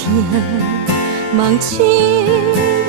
痛，梦醒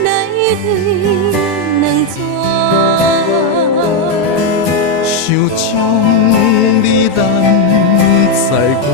来泪两逝。想将你揽在我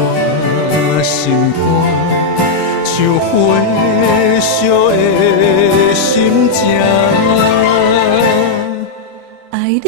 心肝，像火烧的心情。爱你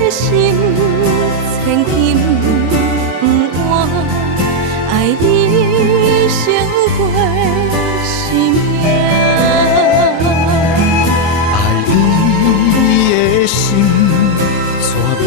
的心千金不换，爱你胜过生命。爱你的心带无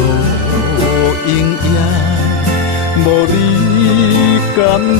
影影，无你甘愿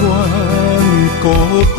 孤单。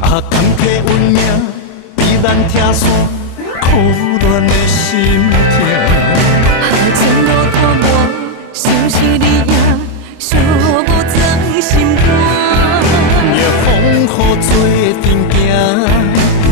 啊，感激运命比咱拆散，苦恋的心痛。前路途磨，想是你也寂无装心肝。逆风雨做阵行，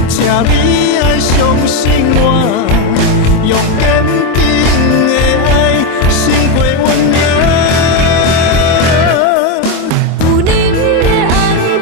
请你爱相信我，用坚定的爱胜过运命。有你的爱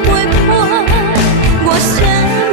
陪伴，我啥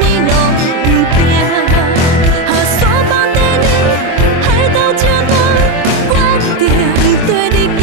物拢不惊。下山放地你，海到这我决定跟你行。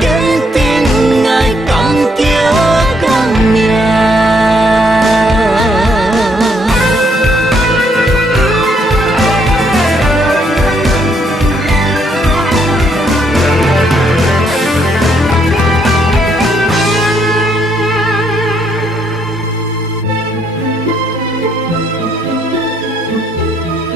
坚定爱同行共命。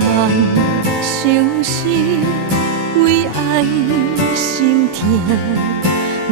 万相思，为爱心痛，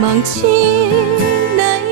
梦醒来泪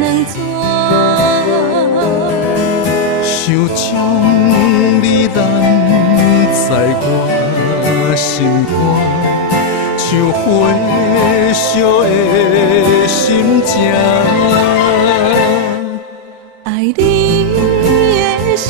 两逝。想将你揽在我心肝，像火烧的心情。爱你的心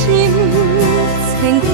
千金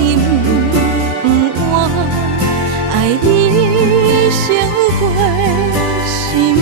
不换，爱你胜过生命。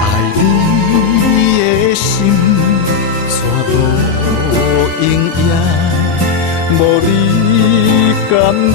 爱你的心带无影影，无你甘愿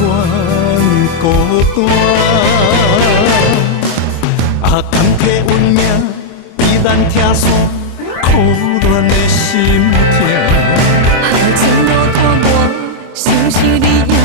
孤单。啊，感激运命比咱拆散，苦恋的心痛。前路途磨，想是你。